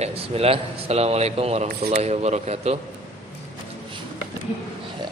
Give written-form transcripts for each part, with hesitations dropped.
Ya, bismillah. Assalamualaikum warahmatullahi wabarakatuh.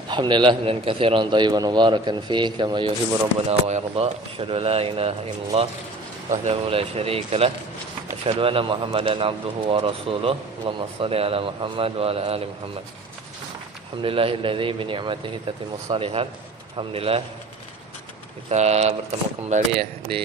Alhamdulillah dan katsiran thayyiban mubarakan fihi kama yuhibbu rabbuna wa yarda. Asyhadu an la ilaha illallah wahdahu la syarika lah. Asyhadu anna Muhammadan abduhu wa rasuluh. Allahumma shalli ala Muhammad wa ala ali Muhammad. Alhamdulillahilladzi bi ni'matihi tatimmus shalihat. Alhamdulillah kita bertemu kembali ya di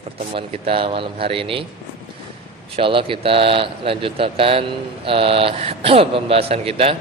pertemuan kita malam hari ini. Insyaallah kita lanjutkan pembahasan kita.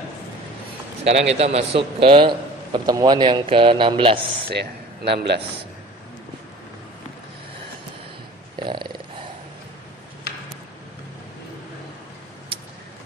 Sekarang kita masuk ke pertemuan yang ke-16 ya, 16. Ya.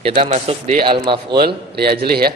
Kita masuk di al-maf'ul li ajlih ya.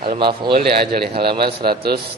Al-maf'ul li ajlih halaman 135.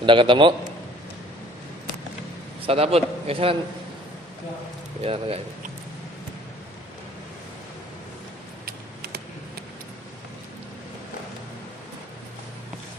Sudah ketemu? Ustaz Abud, misalkan ya enggak.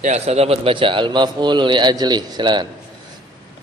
Ya, Ustaz Abud baca al-maf'ul li ajli, silakan.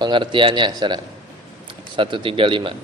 Pengertiannya silakan. 135.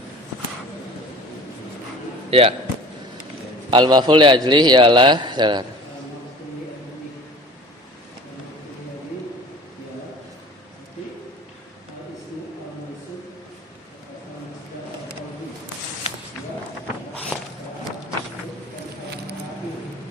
Ya. Al-maf'ul li ajli ialah silakan.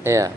Ya.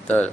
Betul.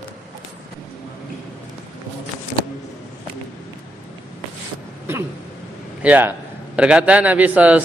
Ya, berkata Nabi SAW.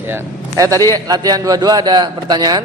Ya. Tadi latihan 22 ada pertanyaan?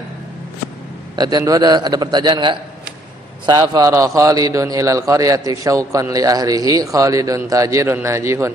Latihan 2 ada pertanyaan enggak? Safara Khalidun ilal qaryati syauqan li ahlihi Khalidun tajirun najihun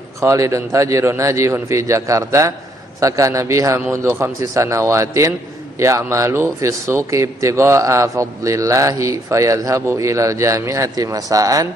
fi Jakarta sakana biha mundu khamsi sanawatin ya'malu fis suqi ibtigha'a fadlillahi fayadhhabu ilal jami'ati masa'an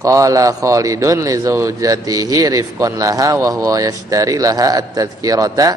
qala Khalidun li zawjatihi rifqan laha wa huwa yashtari laha at-tadhkirata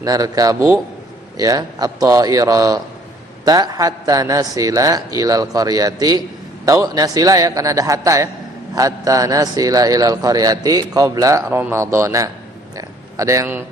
narkabu ya at-ta'ira hatta nasila ilal qaryati. Tahu nasila ya, karena ada hatta ya. Hatta nasila ilal qaryati qabla ramadhana. Ya, ada yang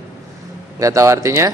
enggak tahu artinya?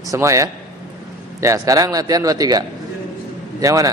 Semua ya? Ya, sekarang latihan 23. Yang mana?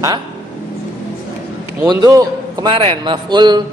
Hah? Mundu kemarin maf'ul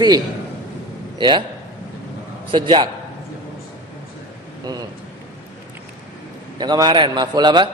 fi. Ya. Sejak. Yang kemarin maf'ul apa?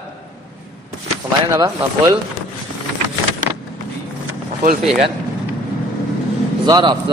Kemarin apa? Maf'ul fi kan? Zaraf.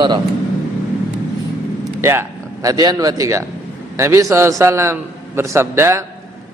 Ya, latihan 23. Nabi SAW bersabda,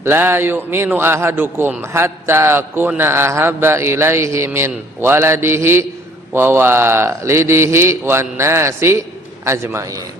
la yu'minu ahadukum hatta kuna ahabba ilaihi min waladihi wa walidihi wan nasi ajma'in.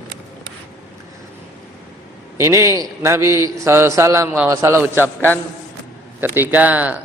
Ini Nabi SAW kalau salah ucapkan ketika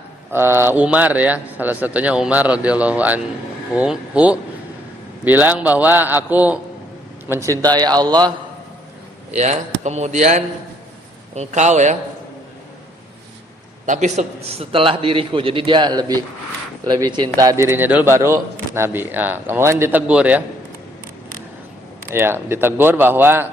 Umar ya, salah satunya Umar radhiyallahu anhu bilang bahwa aku mencintai Allah ya, kemudian engkau ya, tapi setelah diriku, jadi dia lebih cinta dirinya dulu baru Nabi. Nah, kemudian ditegur ya, ditegur bahwa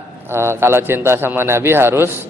kalau cinta sama Nabi harus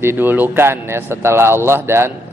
didulukan ya, setelah Allah dan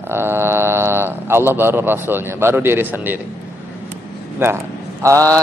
Allah baru Rasulnya, baru diri sendiri. Nah,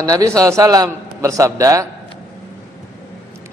Nabi SAW bersabda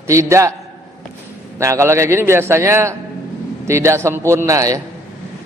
tidak. Nah, kalau kayak gini biasanya tidak sempurna ya,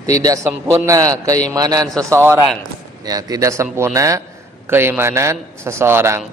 tidak sempurna keimanan seseorang ya, tidak sempurna keimanan seseorang.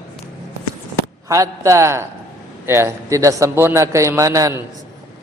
Hatta ya, tidak sempurna keimanan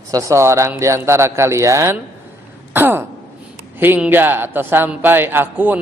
seseorang di antara kalian hingga atau sampai aku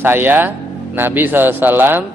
saya Nabi SAW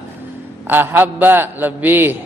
ahabba lebih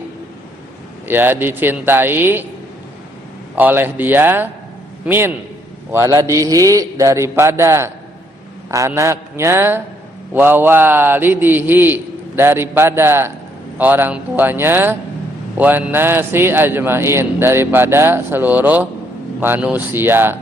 ya dicintai oleh dia min waladihi daripada anaknya wa walidihi daripada orang tuanya wan nasi ajmain daripada seluruh manusia.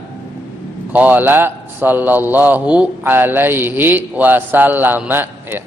Qala sallallahu alaihi wasallama, ya.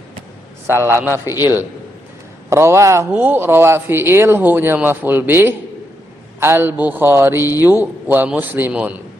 Sallama fi'il. Rawa fi'il hu-nya maf'ul bih. Al-Bukhariyu wa Muslimun.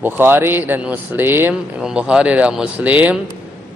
Bukhari dan Muslim, Imam Bukhari dan Muslim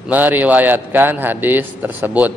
meriwayatkan hadis tersebut.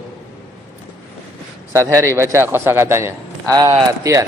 Ustaz Heri baca kosakatanya. Atian.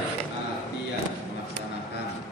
Melaksanakan.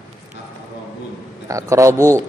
Akrobu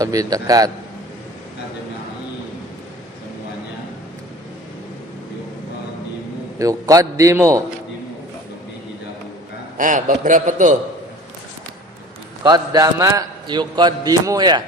lebih dekat. Ajma'i semuanya. Yuqaddimu. Lebih didahulukan. Bab berapa tuh? Qaddama yuqaddimu, ya.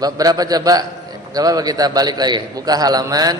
Bab berapa coba? Coba kita balik lagi. Buka halaman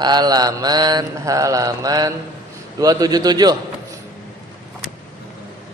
277.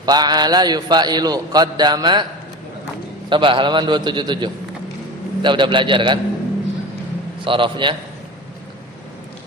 Fa'ala yufa'ilu qaddama. Coba halaman 277. Kita udah belajar kan? Sorofnya.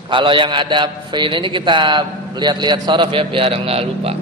Kalau yang ada fi'il ini kita lihat-lihat sorof ya biar enggak lupa.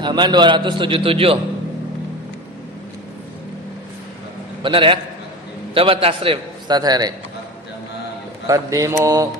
Halaman 277. Benar ya? Coba tasrif Ustaz Heri. Qaddimu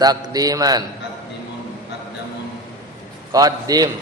takdiman. Qaddim.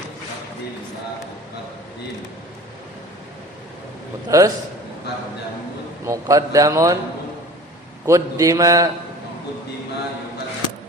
Terus muqaddamun quddima.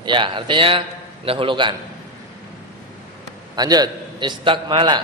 Ya, artinya dahulukan. Lanjut, istakmala.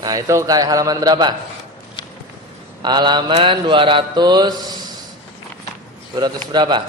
Nah, itu kayak halaman berapa? Halaman 200 berapa?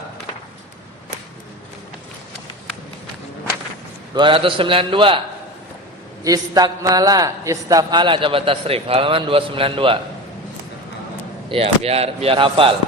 292. Istakmala, istafala, coba tasrif. Halaman 292. Ya, biar hafal.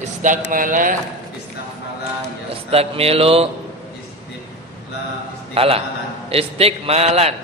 Istakmala, istakmilu, istikmalan,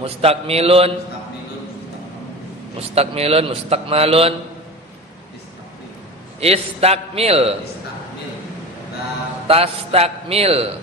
mustakmilun, mustakmalun, istakmil, tastakmil,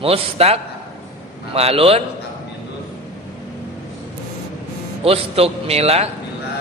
mustakmalun, ustukmila.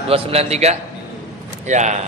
293. Ya.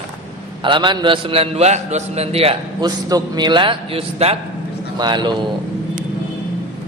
Halaman 292, 293. Ustukmila yustakmalu.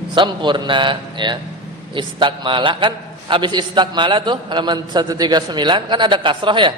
Sempurna, ya. Istakmala kan habis istakmala tuh halaman 139 kan ada kasroh ya.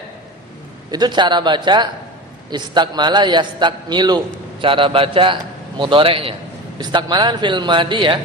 Itu cara baca istakmala yastakmilu. Cara baca mudhoreknya. Istakmala fil madi ya.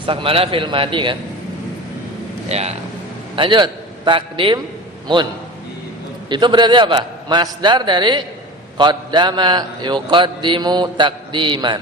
Istakmala fil madi kan. Ya. Lanjut. Takdim mun. Itu berarti apa? Masdar dari qaddama yuqaddimu takdiman.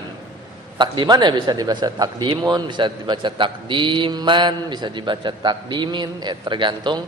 Takdiman ya bisa dibaca takdimun, bisa dibaca takdiman, bisa dibaca takdimin, ya tergantung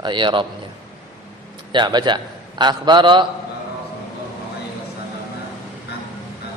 i'rabnya. Ya, baca. Akhbara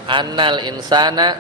annal insana.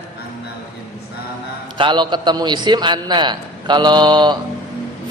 Kalau ketemu isim anna, kalau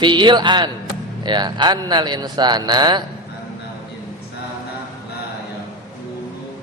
fi'il an. Ya, annal insana la yaqulu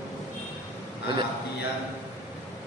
afiyan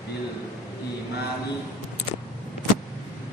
bil imani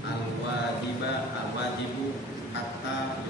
al-wajibu hatta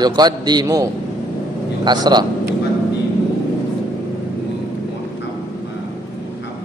yuqaddimu kasrah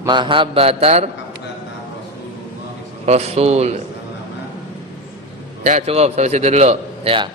mahabbatar rasul. Ya, cukup sampai situ dulu. Ya.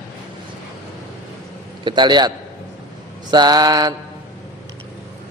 Kita lihat.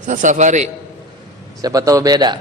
Safari. Siapa tahu beda.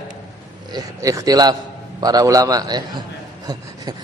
Ikhtilaf para ulama ya.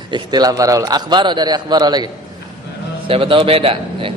Ikhtilaf para ulama. Akhbaro dari akhbaro lagi. Siapa tahu beda ya.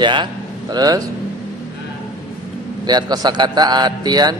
Ya, terus lihat kosakata atian.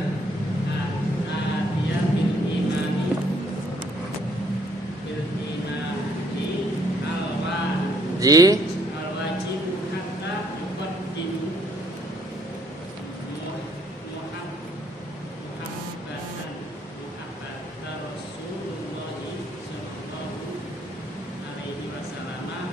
Ji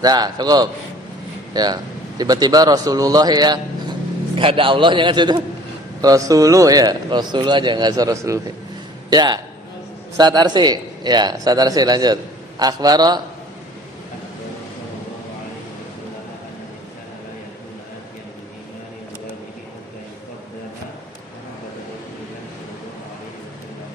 Nah, cukup. Ya. Tiba-tiba Rasulullah ya. Gak ada Allahnya kan situ. Rasulullah ya. Rasulullah aja enggak usah Rasulullah. Ya. Ustaz Arsi. Ya, Ustaz Arsi lanjut. Akhbara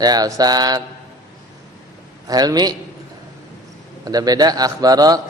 Ya, Ustaz Helmi. Ada beda akhbara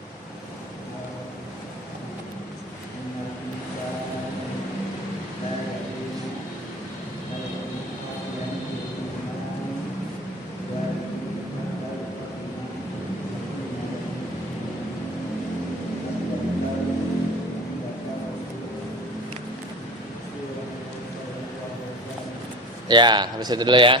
Ya, habis itu dulu ya.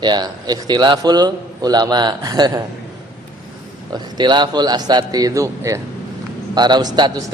Ya, ikhtilaful ulama. Ikhtilaful asatidu ya. Para ustadz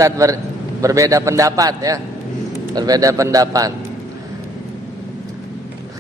berbeda pendapat ya. Berbeda pendapat.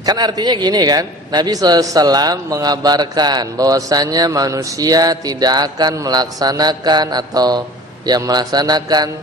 Kan artinya gini kan, Nabi SAW mengabarkan bahwasanya manusia tidak akan melaksanakan atau yang melaksanakan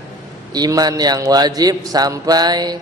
iman yang wajib sampai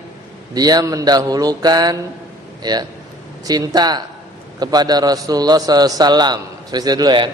dia mendahulukan ya cinta kepada Rasulullah SAW. Seperti dulu ya.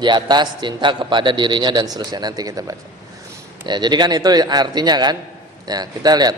Di atas cinta kepada dirinya dan seterusnya. Nanti kita baca. Ya, jadi kan itu artinya kan. Ya, kita lihat.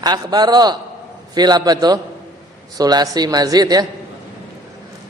Akhbaro fil apa tuh? Sulasi mazid ya.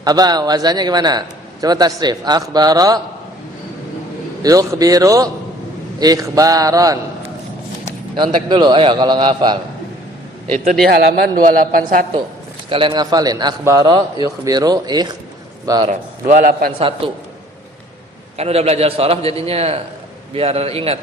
Apa wazannya gimana? Coba tasrif. Akhbaro yukhbiru ikhbaron. Kontak dulu, ayo kalau ngafal. Itu di halaman 281. Sekalian ngafalin. Akhbaro yukhbiru ikhbaron. 281. Kan udah belajar shorof jadinya biar ingat.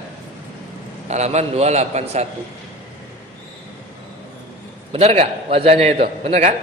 Halaman 281. Benar gak wazannya itu? Benar kan?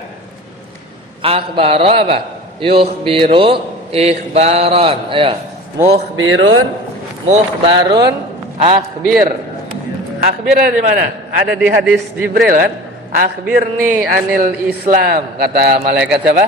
Akhbaro apa? Yukhbiru ikhbaron. Ayo. Mukhbirun, mukhbarun, akhbir. Akhbir ada di mana? Ada di hadis Jibril kan? Akhbirni anil Islam, kata malaikat siapa?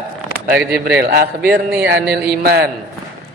Malaikat Jibril. Akhbirni anil iman.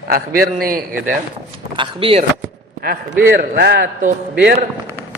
Akhbirni gitu ya. Akhbir. Akhbir la tukhbir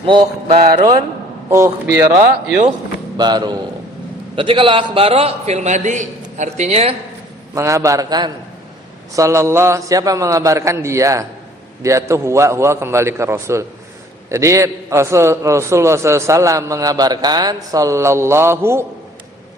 mukhbarun ukhbira yukhbaru. Berarti kalau akhbaro fil madi artinya mengabarkan. Sallallahu, siapa mengabarkan dia? Dia tuh huwa kembali ke Rasul. Jadi Rasulullah SAW mengabarkan sallallahu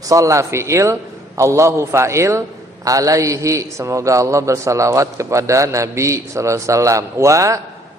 shalla fi'il Allahu fa'il alaihi, semoga Allah bersalawat kepada Nabi sallallahu alaihi wasallam, wa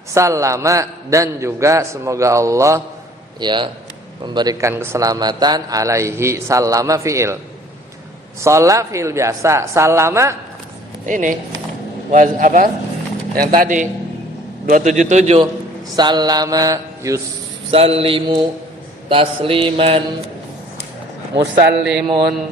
sallama, dan juga semoga Allah ya memberikan keselamatan alaihi. Sallama fi'il, shalla fi'il biasa, sallama ini apa yang tadi 277 sallama yusallimu tasliman musallimun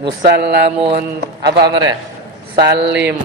musallamun. Apa amarnya? Salim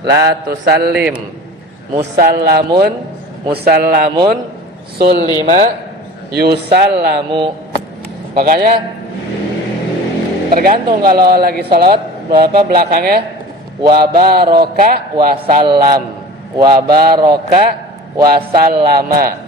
la tusallim, musallamun musallamun, sulima yusallamu. Makanya tergantung kalau lagi salawat berapa belakangnya, wa baraka wa sallam, wa baraka wasallama.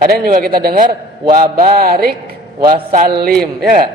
Kadang juga kita dengar wabarik wasallim, ya gak?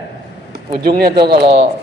Ujungnya tuh kalau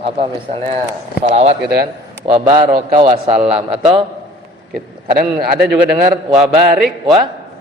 apa misalnya shalawat gitu kan, wabaraka wasallam, atau kadang ada juga dengar wabarik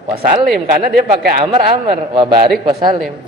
wasallim karena dia pakai amar wabarik wasallim.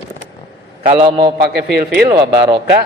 Kalau mau pakai fiil wabaraka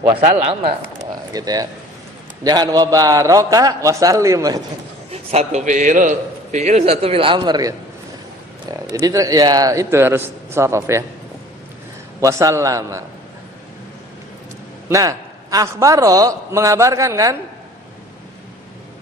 wasallama, gitu ya. Jangan wabaraka wasallim itu. Satu fiil satu fil amr ya. Jadi ya itu harus shorof ya. Wasallama. Nah, akhbaro mengabarkan kan?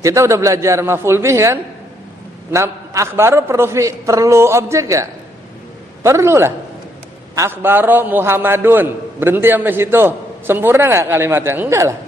Kita udah belajar maf'ul bih kan? Nah, akhbaro perlu objek gak? Perlu lah. Akhbaro Muhammadun, berhenti sampai situ. Sempurna gak kalimatnya? Enggak lah.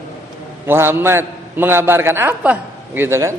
Muhammad mengabarkan apa? Gitu kan?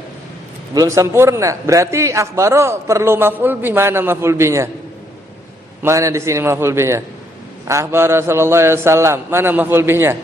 Belum sempurna. Berarti akhbaro perlu maf'ul bih. Mana maf'ul bihnya? Mana di sini maf'ul bihnya? Akhbaro sallallahu alaihi wasallam. Mana maf'ul bihnya?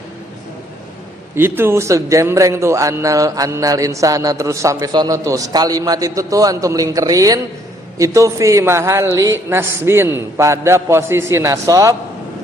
Itu sejembreng tuh annal insana terus sampai sono tuh. Kalimat itu tuh antum lingkerin itu fi mahalli nasbin, pada posisi nasab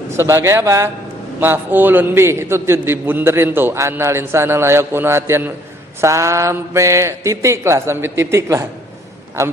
sebagai apa? Maf'ulun bih. Itu tuh dibunderin tuh annal insana la yakunu atiyan sampai titik lah, sampai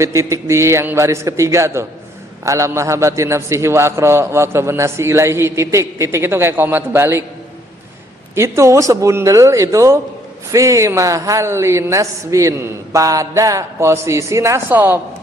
titik di yang baris ketiga tuh. Alam mahabbati nafsihi wa aqraban nasi ilaihi, titik itu kayak koma terbalik. Itu sebundel itu fi mahalli nasbin, pada posisi nasab.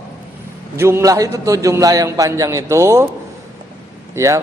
Jumlah itu tuh, jumlah yang panjang itu ya,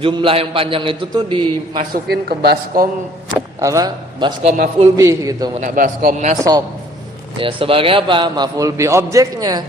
jumlah yang panjang itu tuh dimasukin ke baskom apa? Baskom maf'ul bih gitu, baskom nasab. Ya sebagai apa? Maf'ul bih, objeknya.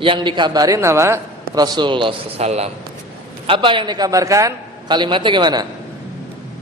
Yang dikabarin apa? Rasulullah SAW. Apa yang dikabarkan? Kalimatnya gimana?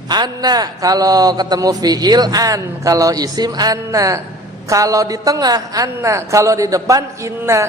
Anna, kalau ketemu fi'il an, kalau isim anna, kalau di tengah anna, kalau di depan inna.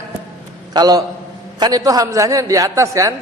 Kalau kan itu hamzahnya di atas kan?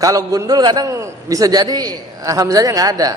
Kalau gundul kadang bisa jadi hamzahnya nggak ada,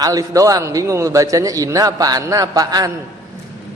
alif doang, bingung bacanya inna apa anna apa an.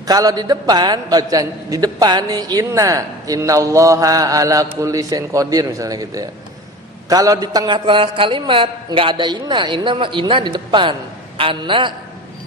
Kalau di depan baca di depan nih innallaha ala kulli syai'in qadir misalnya gitu ya. Kalau di tengah-tengah kalimat nggak ada inna di depan, anna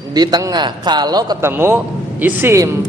di tengah. Kalau ketemu isim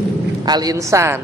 al-insan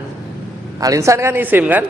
kan isim kan,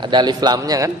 ada alif lamnya kan.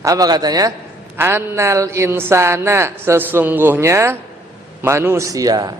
Apa katanya? Annal insana, sesungguhnya manusia.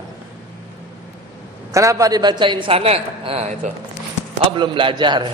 Kenapa dibaca insana? Nah itu. Oh belum belajar.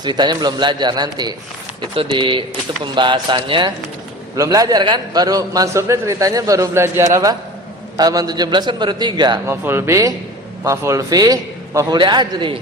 Ceritanya belum belajar nanti. Itu pembahasannya belum belajar kan? Baru maksudnya ceritanya baru belajar apa? Halaman 17 kan baru 3. Maf'ul bih, maf'ul fi, maf'ul ajri.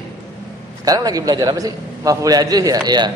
Sekarang lagi belajar apa sih? Maf'ul ajri ya? Iya.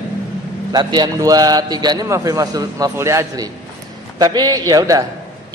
Latihan 2 3 ini maf'ul ajri. Tapi ya udah,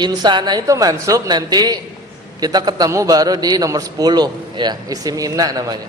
insana itu mansub, nanti kita ketemu baru di nomor 10 ya, isim inna namanya.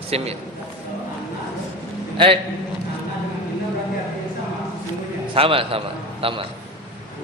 Isim sama.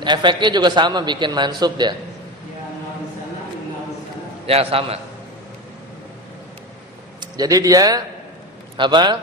Efeknya juga sama, bikin mansub dia. Ya sama. Jadi dia apa?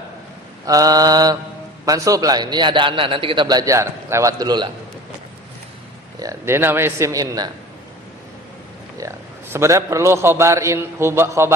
Mansub lah. Ini ada anna, nanti kita belajar. Lewat dulu lah. Ya, dia namanya isim inna. Ya. Sebenarnya perlu khobar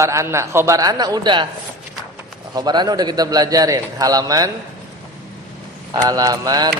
anna. Khobar anna udah kita belajarin. Halaman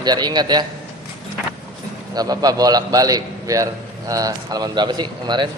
biar ingat ya. Enggak apa-apa bolak-balik biar halaman berapa sih kemarin?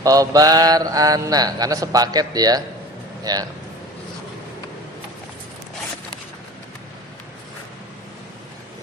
Khobar anna, karena sepaket dia. Ya.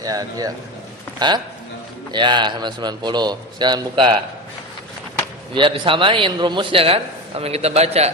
Ya, dia. Hah? Ya, halaman 90. Silakan buka. Biar disamain rumusnya kan, sama yang kita baca.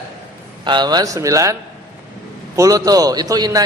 Halaman 90 tuh. Itu inna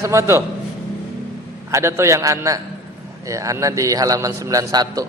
semua tuh. Ada tuh yang anna. Ya, anna di halaman 91.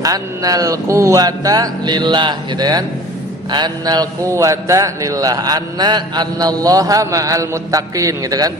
Annal quwata lillah gitu kan. Annal quwata lillah. Annallaha ma'al muttaqin gitu kan.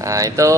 Nah, itu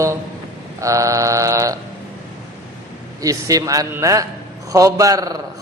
isim anna, khobar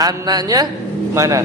annanya mana?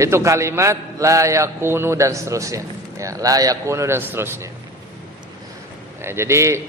Itu kalimat la yakunu dan seterusnya. Ya, la yakunu dan seterusnya. Ya, jadi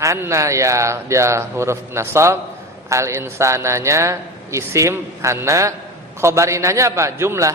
anna ya dia huruf nasab, al insananya isim anna, khobar inanya apa? Jumlah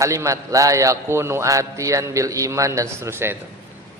kalimat la yakunu atiyan bil iman dan seterusnya itu.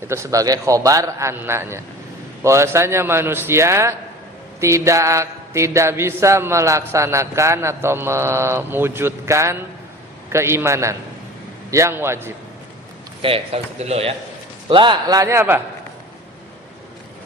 Itu sebagai khobar annanya. Bahwasanya manusia tidak bisa melaksanakan atau mewujudkan keimanan yang wajib. Oke, sampai situ dulu ya. La-nya apa?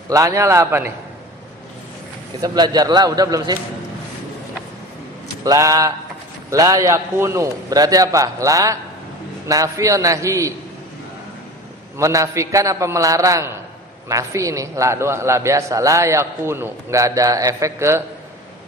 La-nya lah apa nih? Kita belajar la udah belum sih? La yakunu berarti apa? La nafi atau nahi? Menafikan apa melarang? Nafi ini, la biasa, la yakunu, nggak ada efek ke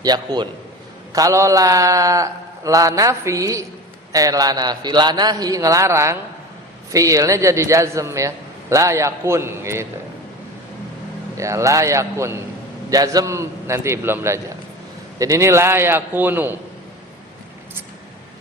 yakun. Kalau la nafi, la nahi ngelarang, fiilnya jadi jazm ya, la yakun gitu. Ya la yakun, jazm nanti belum belajar. Jadi ini la yakunu.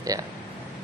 Ya.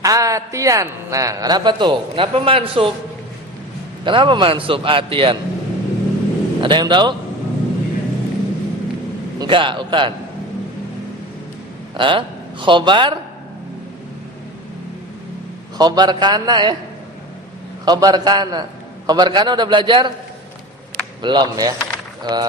Atian. Nah, kenapa tuh? Kenapa mansub? Kenapa mansub atian? Ada yang tahu? Enggak, bukan. Hah? Khobar kana ya. Khobar kana udah belajar? Belum ya.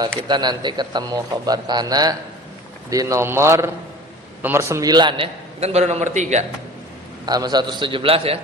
Kita nanti ketemu khobar kana di nomor 9 ya. Kan baru nomor 3. Halaman 117 ya.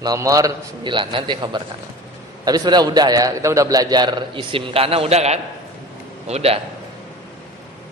Nomor 9 nanti khobar kana. Tapi sebenarnya udah ya. Kita udah belajar isim kana udah kan? Udah.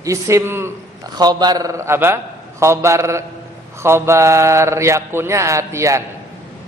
Isim khobar apa? Khobar yakunnya atian.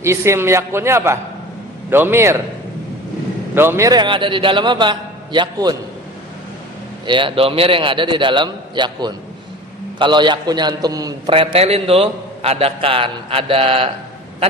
Isim yakunnya apa? Domir yang ada di dalam apa? Yakun. Ya, domir yang ada di dalam yakun. Kalau yakunnya antum pretelin tuh, ada kan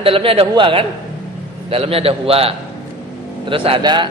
dalamnya ada huwa kan? Dalamnya ada huwa. Terus ada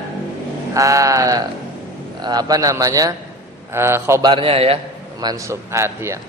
khobarnya ya, mansub atiyah.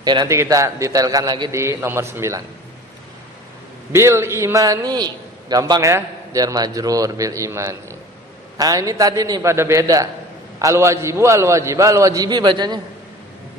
Oke, nanti kita detailkan lagi di nomor 9. Bil imani, gampang ya, jar majrur bil imani. Nah, ini tadi nih pada beda. Al wajibu, al wajibah, al wajibi bacanya.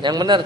Yang benar.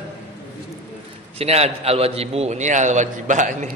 Sini al wajibu, ini al wajibah ini.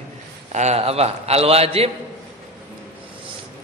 Al wajib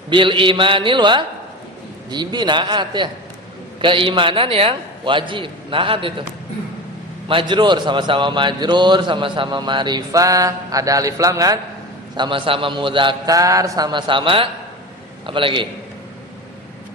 bil imanil wajibi, naat ya. Keimanan yang wajib, naat itu. Majrur, sama-sama majrur, sama-sama ma'rifah, ada alif lam kan? Sama-sama mudzakkar, sama-sama apa lagi?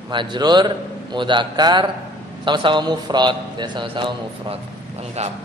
Majrur, mudzakkar, sama-sama mufrad, ya sama-sama mufrad, lengkap.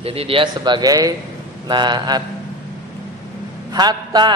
Jadi dia sebagai naat. Hatta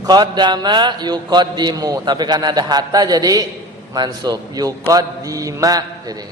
qaddama yuqaddimu, tapi karena ada hatta jadi mansub. Yuqaddima jadi.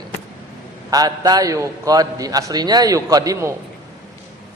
Hatta yuqaddim, aslinya yuqaddimu.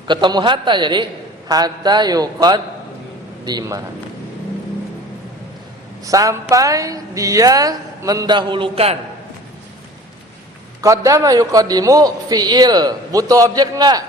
Ketemu hatta jadi hatta yuqaddima. Sampai dia mendahulukan. Qaddama yuqaddimu fi'il, butuh objek enggak?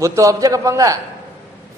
Butuh objek apa enggak?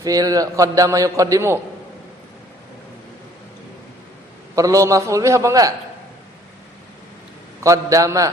Fi'il qaddama yuqaddimu. Perlu maf'ul bih apa enggak? Qaddama,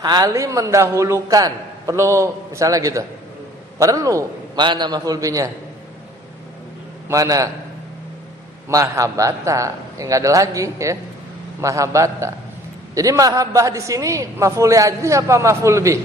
Ali mendahulukan. Perlu misalnya gitu. Perlu. Mana maf'ul bihnya? Mana? Mahabbata. Enggak ada lagi ya. Mahabbata. Jadi mahabbah di sini maf'ul ajli apa maf'ul bih?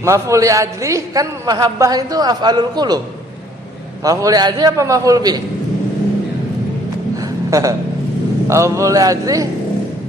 Maf'ul ajli kan mahabbah itu af'alul qulub. Maf'ul ajli apa maf'ul bih? Maf'ul ajli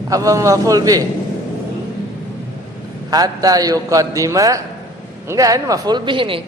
apa maf'ul bih? Hatta yuqaddima, enggak, ini maf'ul bih ini.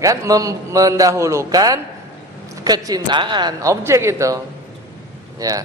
Kan mendahulukan kecintaan, objek itu. Ya.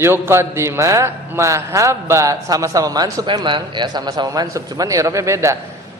Yuqaddima mahabbat, sama-sama mansub emang, ya sama-sama mansub, cuman i'rabnya beda.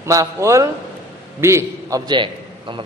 Maf'ul bih, objek. Nomor.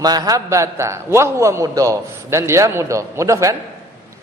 Mahabbata wa huwa mudhof, dan dia mudhof. Mudhof kan?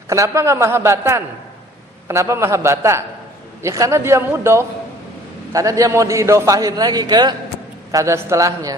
Kenapa enggak mahabbatan? Kenapa mahabbata? Ya karena dia mudhof. Karena dia mau diidofahin lagi ke kata setelahnya.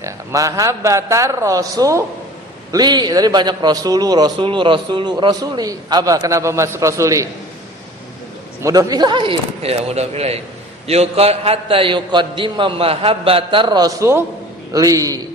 Ya, mahabbatar rasuli, dari banyak rasuli. Apa? Kenapa masuk rasuli? Mudhof ilaih. Ya, mudhof ilaih. Hatta yuqaddima mahabbatar rasuli,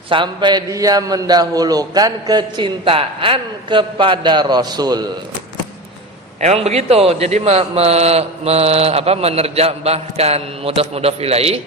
sampai dia mendahulukan kecintaan kepada Rasul. Emang begitu. Jadi menerjemahkan mudhof ilaih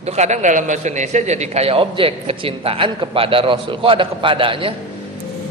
itu kadang dalam bahasa Indonesia jadi kayak objek, kecintaan kepada Rasul. Kok ada kepadanya?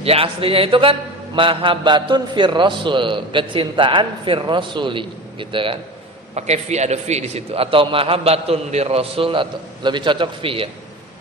Ya aslinya itu kan mahabbatun fir Rasul, kecintaan fir Rasuli, gitu kan? Pakai fi, ada fi di situ. Atau mahabbatun lir Rasul, atau lebih cocok fi ya.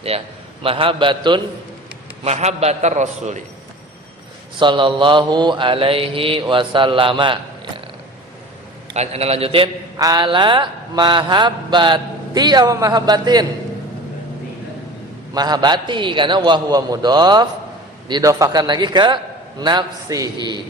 Ya, mahabbatar Rasuli sallallahu alaihi wasallama. Ya. Anda lanjutin. Ala mahabbati apa mahabbatin? Mahabbati, karena wa huwa mudhof, didofakan lagi ke nafsihi,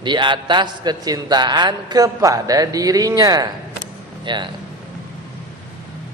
di atas kecintaan kepada dirinya. Ya.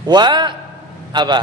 Wa apa?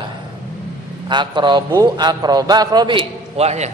Akrobu, akroba, akrobi. Wa-nya.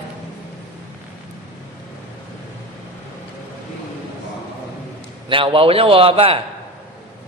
Nah, wawunya waw apa?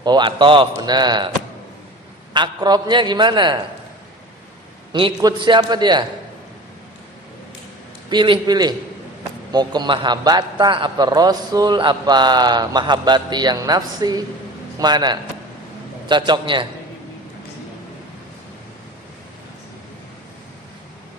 Waw atof, benar. Akrobnya gimana? Ngikut siapa dia? Pilih-pilih. Mau ke mahabbata, apa rasul, apa mahabbati yang nafsi? Mana? Cocoknya?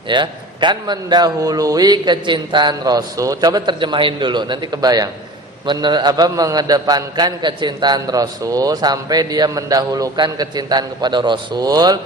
Ya, kan mendahului kecintaan Rasul. Coba terjemahin dulu, nanti kebayang. Mengedepankan kecintaan Rasul sampai dia mendahulukan kecintaan kepada Rasul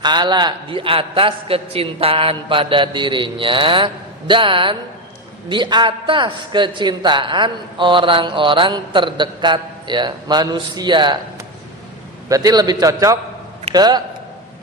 ala di atas kecintaan pada dirinya dan di atas kecintaan orang-orang terdekat ya, manusia. Berarti lebih cocok ke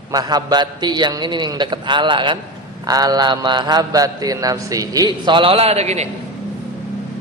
mahabbati yang ini yang dekat ala kan? Ala mahabbati nafsihi, seolah-olah ada gini.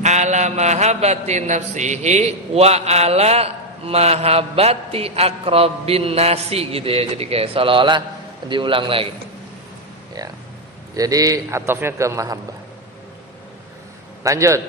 Ala mahabbati nafsihi wa ala mahabbati akrobin nasi gitu ya. Jadi kayak seolah-olah diulang lagi. Ya. Jadi atofnya ke mahabbah. Lanjut.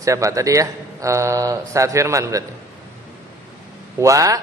Siapa tadi ya? Saat Firman berarti. Wa.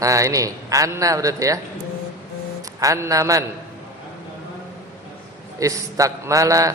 Nah, ini anna berarti ya. Annaman istakmala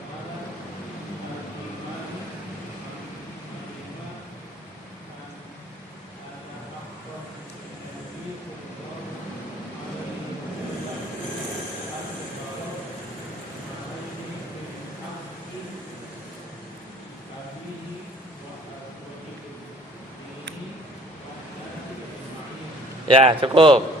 ya cukup.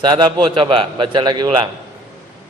Sadapu coba baca lagi ulang.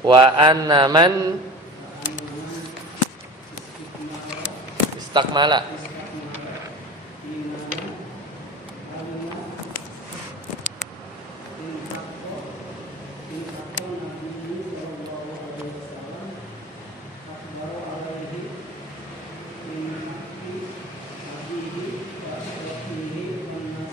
Wa anna man istakmala.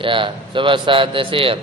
Ya, coba saya desir.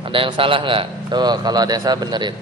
Ada yang salah nggak? Coba kalau ada yang salah benerin.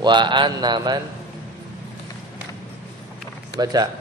Wa anna man baca.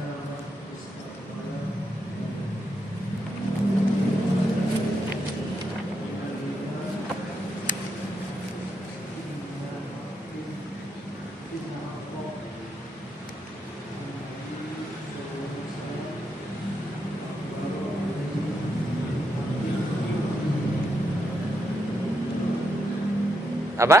Apa?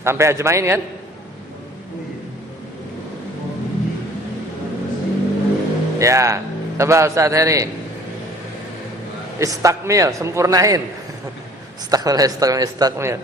Sampai ajmain kan? Ya, coba Ustaz Heri. Istakmil, sempurnain. Istakmil.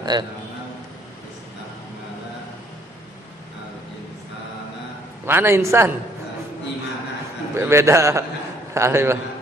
Mana insan? Beda. Alimah.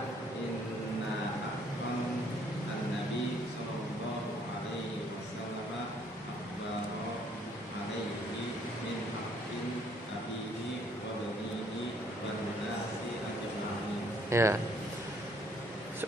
Ya.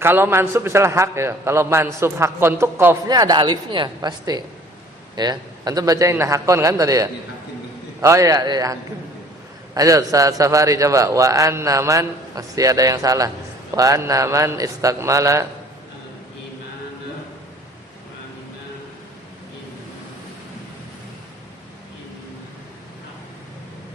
Kalau mansub misalnya hak ya. Kalau mansub hakon tuh qafnya ada alifnya pasti. Ya. Antum bacain hakon kan tadi ya? Oh iya, iya hakim. Ayo Safari coba. Wa anna man masih ada yang salah. Wa anna man istakmala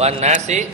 wan nasi.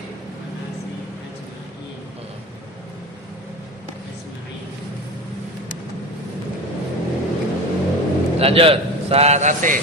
Lanjut saat asih.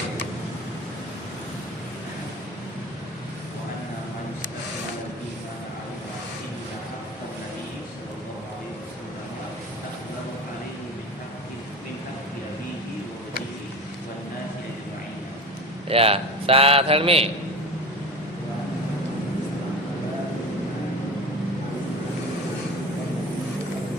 Ya, saat Helmi.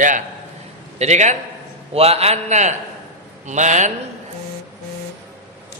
Ya. Jadi kan wa anna man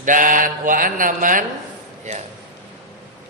dan wa anna man, ya.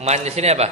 Man di sini apa?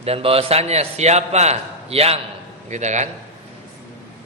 Dan bahwasanya siapa yang, gitu kan?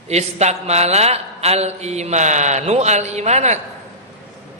Istakmala al-imanu al-imana.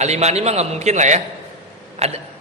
Al-imani mah nggak mungkin lah ya.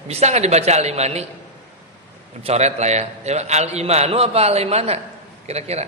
Bisa nggak dibaca al-imani? Coret lah ya. Al-imanu apa al-imana? Kira-kira.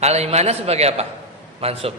Al-imana sebagai apa? Mansub.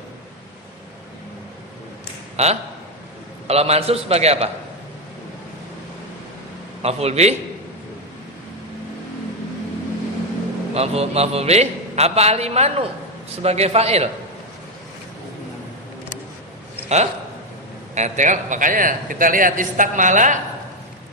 Hah? Kalau mansub sebagai apa? Maf'ul bih? Maf'ul bih? Apa al-imanu sebagai fa'il? Hah? Nah, makanya kita lihat istakmala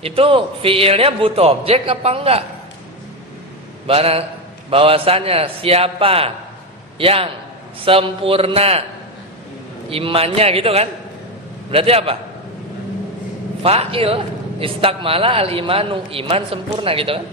itu fiilnya butuh objek apa enggak? Bahwasanya siapa yang sempurna imannya, gitu kan? Berarti apa? Fa'il. Istakmala al-imanu, iman sempurna, gitu kan?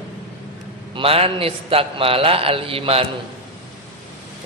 Man istakmala al-imanu.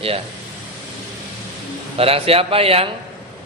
Ya. Barang siapa yang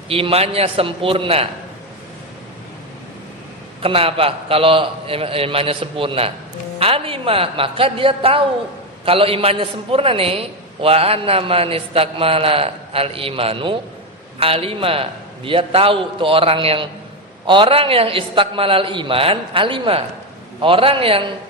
imannya sempurna. Kenapa? Kalau imannya sempurna, alima, maka dia tahu kalau imannya sempurna nih. Wa anna man istakmala al-imanu alima, dia tahu tuh orang yang istakmalal iman alima. Orang yang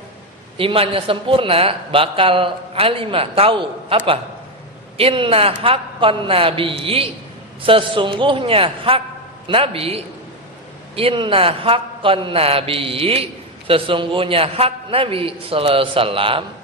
imannya sempurna bakal alima, tahu apa? Inna haqqan nabiyyi, sesungguhnya hak nabi. Inna haqqan nabiyyi, sesungguhnya hak Nabi sallallahu alaihi wasallam.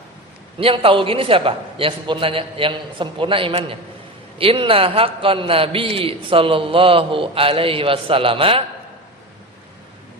Ini yang tahu gini siapa? Yang sempurna imannya. Inna haqqan nabi sallallahu alaihi wasallam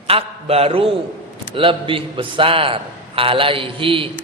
akbaru, lebih besar, alaihi,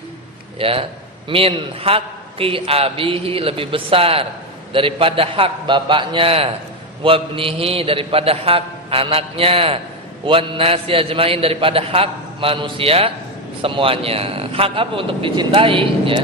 ya, min haqqi abihi, lebih besar daripada hak bapaknya, wabnihi, daripada hak anaknya, wan nasi ajmain, daripada hak manusia semuanya. Hak apa? Untuk dicintai, ya,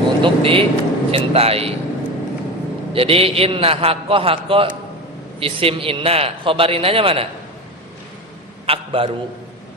untuk dicintai. Jadi inna haqqo isim inna, khobar innanya mana? Akbaru,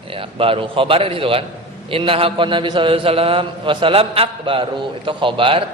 ya, akbaru, khobarnya di situ kan. Inna haqqon nabi sallallahu alaihi wasallam akbaru, itu khobar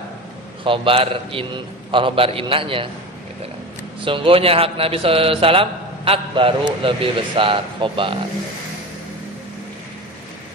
innanya, gitu kan. Sungguhnya hak Nabi sallallahu alaihi wasallam akbaru, lebih besar, khobar.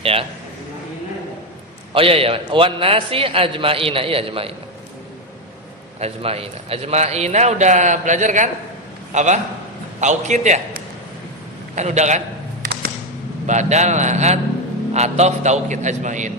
Ya. Oh iya, wan nasi ajmaina, iya ajmaina. Ajmaina udah belajar kan? Apa? Taukid ya? Kan udah kan? Badal, naat, atof, taukid, ajmain.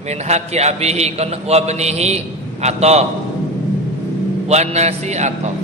Min haqqi abihi wa bnihi atof, wan nasi atof.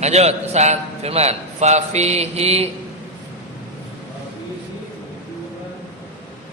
Lanjut, Ustaz Firman. Fa fihi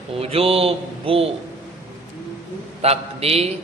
wujubu taqdimi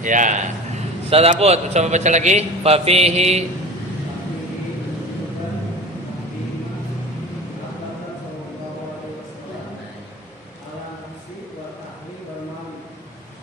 ya. Ustaz Aput, coba baca lagi. Fa fihi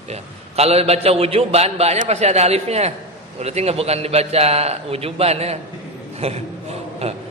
ya. Kalau dibaca wujuban, baknya pasti ada alifnya. Berarti nggak, bukan dibaca wujuban ya.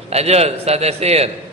Lanjut, Ustaz Yasir.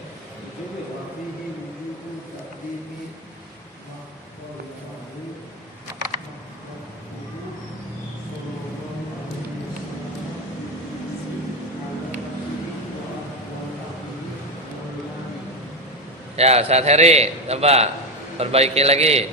Ya, Ustaz Heri, coba perbaiki lagi.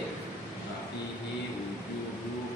Fihi wujudu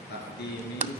taqdimin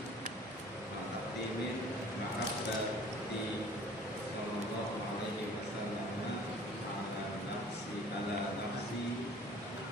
ma'abbati sallallahu alaihi wasallam ala nafsi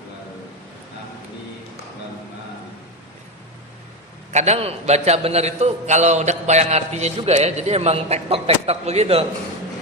wal ahli wal mal. Kadang baca benar itu kalau udah kebayang artinya juga ya. Jadi emang tektok begitu.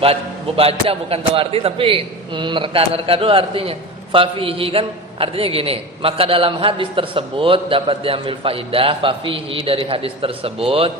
Baca bukan tahu arti tapi nerka-nerka dulu artinya. Fafihi kan artinya gini, maka dalam hadis tersebut dapat diambil faidah, fafihi dari hadis tersebut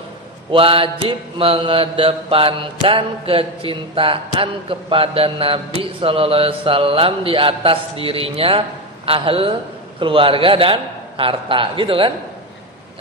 wajib mengedepankan kecintaan kepada Nabi sallallahu alaihi wasallam di atas dirinya, ahl, keluarga dan harta. Gitu kan?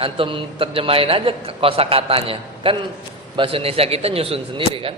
Antum terjemahin aja kosakatanya. Kan bahasa Indonesia kita nyusun sendiri kan?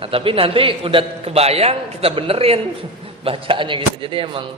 Nah, tapi nanti udah kebayang kita benerin bacaannya gitu. Jadi emang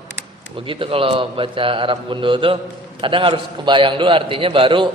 begitu kalau baca Arab gundul tuh kadang harus kebayang dulu artinya baru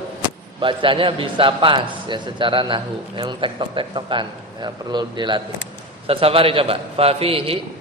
bacanya bisa pas ya secara nahwu. Yang tektok-tektokan ya perlu dilatih. Ustaz Safari coba. Fa fihi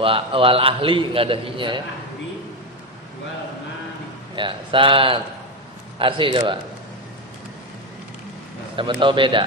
wal ahli enggak ada hi-nya ya. Ya, San. Arsi coba. Siapa tahu beda.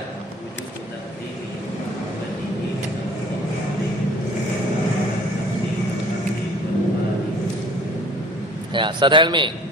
Ya, Ustaz Helmi.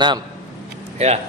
Nam. Ya.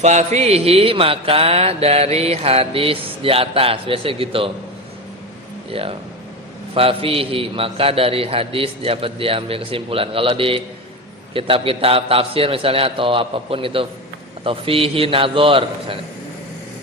Fafihi maka dari hadis di atas biasa gitu. Ya. Fafihi maka dari hadis dapat diambil kesimpulan. Kalau di kitab-kitab tafsir misalnya atau apapun gitu atau fihi nazar misalnya.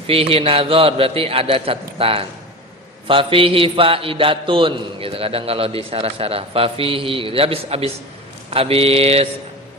Fihi nazar berarti ada catatan. Fafihi faidatun gitu. Kadang kalau di syarah-syarah fafihi habis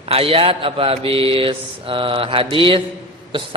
ayat apa habis hadis terus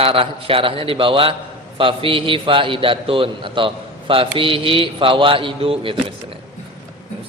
syarahnya di bawah fafihi faidatun atau fafihi fawaidu gitu misalnya.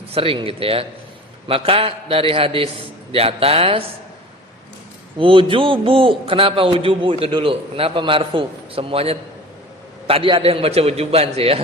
Sering gitu ya. Maka dari hadis di atas wujubu, kenapa wujubu itu dulu? Kenapa marfu? Semuanya tadi ada yang baca wujuban sih ya.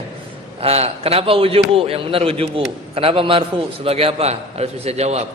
Kenapa wujubu? Yang benar wujubu. Kenapa marfu? Sebagai apa? Harus bisa jawab.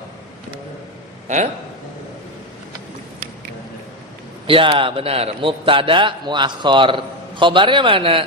Ya benar, mubtada muakhir. Khobarnya mana?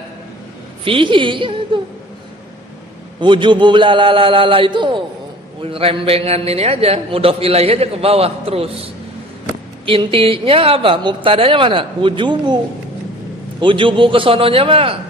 Fihi itu. Wujubu la itu rembengan ini aja, mudhof ilaih aja ke bawah terus. Intinya apa? Mubtadanya mana? Wujubu. Wujubu kesononya mah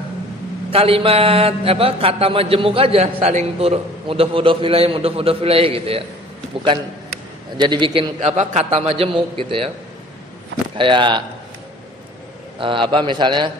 kalimat apa? Kata majemuk aja, saling turun mudhof ilaih gitu ya. Bukan jadi bikin apa? Kata majemuk gitu ya. Kayak apa misalnya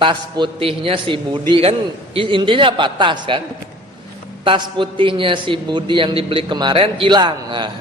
tas putihnya si Budi kan intinya apa? Tas kan? Tas putihnya si Budi yang dibeli kemarin hilang. Nah,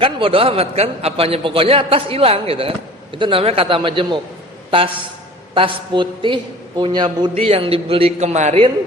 kan bodoh amat kan? Apanya pokoknya tas hilang gitu kan? Itu namanya kata majemuk. Tas putih punya Budi yang dibeli kemarin.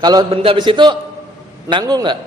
Kalau benda habis itu nanggung nggak?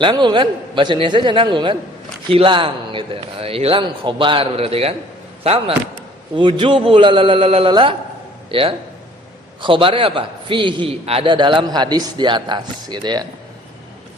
Nanggung kan? Bahasa Indonesia aja nanggung kan? Hilang gitu. Nah, hilang khobar berarti kan? Sama. Wujubu lalalala ya. Khobarnya apa? Fihi, ada dalam hadis di atas gitu ya.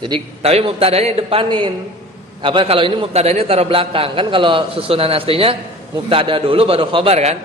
Jadi tapi mubtadanya depanin. Apa kalau ini mubtadanya taruh belakang? Kan kalau susunan aslinya mubtada dulu baru khobar kan?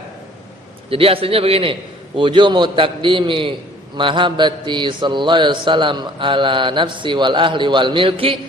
Jadi aslinya begini. Wujubu taqdimi mahabbati sallallahu alaihi wasallam ala nafsi wal ahli wal milki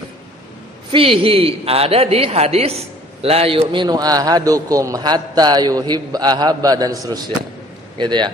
fihi, ada di hadis la yu'minu ahadukum hatta yuhib ahabba dan seterusnya. Gitu ya.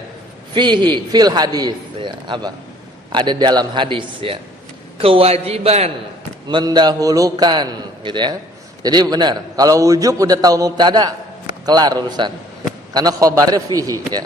Fihi fil hadis ya, apa? Ada dalam hadis ya. Kewajiban mendahulukan gitu ya. Jadi benar, kalau wujub udah tahu mubtada kelar urusan. Karena khobarnya fihi ya.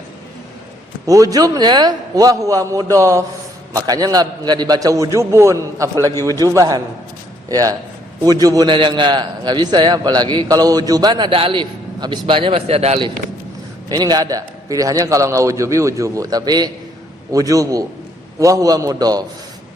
Wujubnya wa huwa mudhof. Makanya enggak dibaca wujubun, apalagi wujuban. Ya. Wujubun aja enggak bisa ya, apalagi kalau wujuban ada alif. Habis banyak pasti ada alif. Ini enggak ada. Pilihannya kalau enggak wujubi wujubu, tapi wujubu wa huwa mudhof.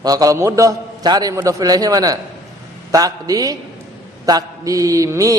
Nah, kalau mudhof cari mudhof ilaihnya mana? Takdimi.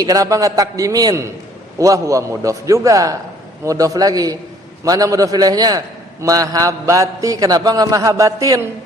Kenapa enggak takdimin? Wa huwa mudhof juga. Mudhof lagi. Mana mudhof ilaihnya? Mahabbati. Kenapa enggak mahabbatin?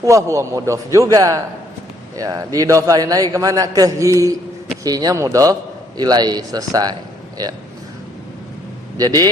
Wa huwa mudhof juga. Ya, diidhofahin lagi kemana? Ke hi. Hi-nya mudhof ilaih, selesai. Ya. Jadi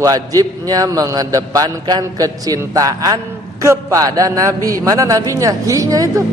wajibnya mengedepankan kecintaan kepada Nabi. Mana nabinya? Hi-nya itu.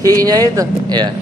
Hi-nya itu. Ya.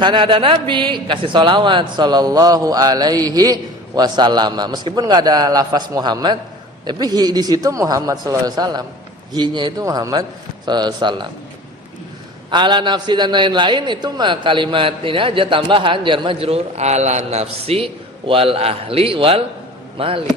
Karena ada Nabi, kasih sholawat sallallahu alaihi wasallam. Meskipun nggak ada lafaz Muhammad, tapi hi di situ Muhammad sallallahu alaihi wasallam. Hi-nya itu Muhammad sallallahu alaihi wasallam. Ala nafsi dan lain-lain itu mah kalimat ini aja tambahan jar majrur, ala nafsi wal ahli wal mali.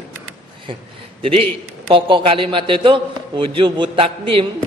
Jadi pokok kalimat itu wujubut takdim,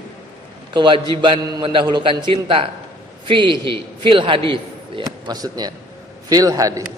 kewajiban mendahulukan cinta, fihi fil hadis ya, maksudnya fil hadis.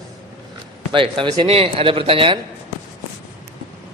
Baik, sampai sini ada pertanyaan?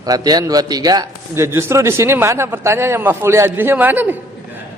Latihan 2-3. Ya, justru di sini mana pertanyaan yang maf'ul ajlinya mana nih?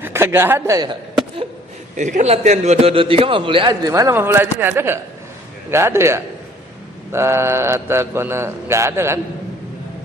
Kagak ada ya. Ini kan latihan 2-2-2-3 maf'ul ajli. Mana maf'ul ajlinya ada enggak? Enggak ada ya. Enggak ada kan?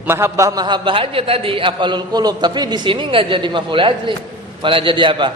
Mahabbah aja tadi afalul qulub, tapi di sini enggak jadi maf'ul ajli. Malah jadi apa?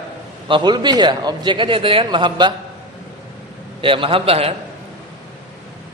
Maf'ul bih ya, objek aja tadi kan mahabbah. Ya, mahabbah kan?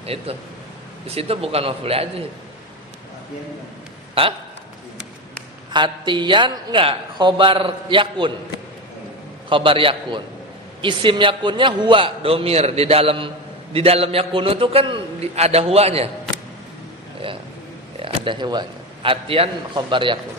Itu. Di situ bukan maf'ul ajli. Hah? Atiyan enggak, khobar yakun. Khobar yakun. Isim yakunnya huwa domir di dalam yakun itu kan ada huwanya. Ya, ada huwanya. Atiyan khobar yakun.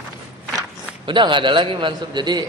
Udah enggak ada lagi mansub. Jadi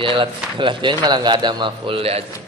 ya latihannya malah enggak ada maf'ul aja.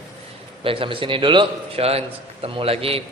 Baik, sampai sini dulu. Insyaallah ketemu lagi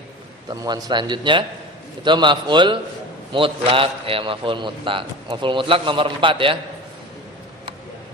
temuan selanjutnya. Itu maf'ul mutlak ya, maf'ul mutlak. Maf'ul mutlak nomor 4 ya.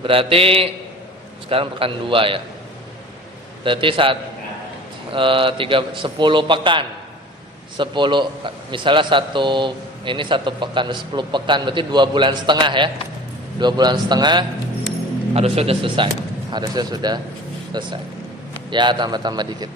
Berarti sekarang pekan 2 ya. Berarti saat 10 pekan. 10 misalnya ini satu pekan 10 pekan berarti 2 bulan setengah ya. 2 bulan setengah harusnya sudah selesai. Ya, tambah dikit.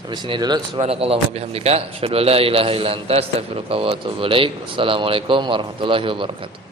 Sampai sini dulu. Subhanakallahumma bihamdika asyhadu an la ilaha illa anta astaghfiruka wa atubu ilaik. Wassalamualaikum warahmatullahi wabarakatuh.